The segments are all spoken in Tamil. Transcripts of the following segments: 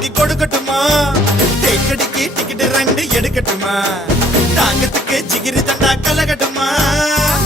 வாங்கி கொடுக்கட்டுமா? தேக்கடிக்கு டிக்கெட் 2 எடுக்கட்டுமா? தாங்கத்துக்கு ஜிகிரி தண்டா கலகட்டுமா?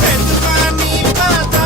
மெதுவா நீ பார்த்தா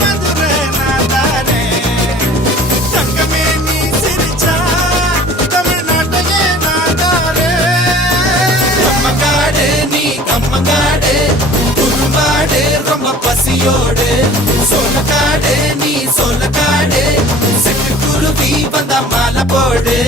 மதுரை நான் தாரேன். தங்கமே நீ சிரிச்சா தமிழ்நாட்டையே நான் தாரேன். கம்மங்காடு நீ கம்மங்காடு, குறும்பாடு ரொம்ப பசியோடு. சோளக்காடு நீ சோளக்காடு, சிட்டுக்குருவி வந்தா மாலை போடு.